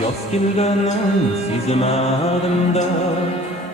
Yaz kelgənin sizmədimdə,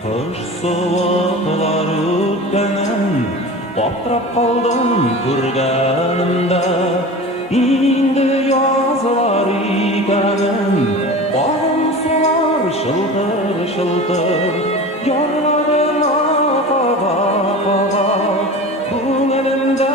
qış soğuqlar ötgənin, qaptırap qaldım görgənimdə. İndi yazlar ikənin, bağım sular şıltır şıltır, yarlarına qağa-qağa. Көңілімді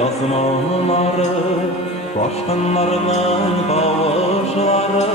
yazmanları, başqanlarının qavuşları,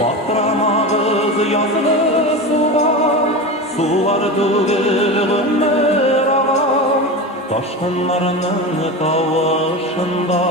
batramağız yazılı sular, sular tügül ömür ağam. Başqanlarının qavuşunda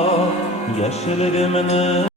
yeşilgimini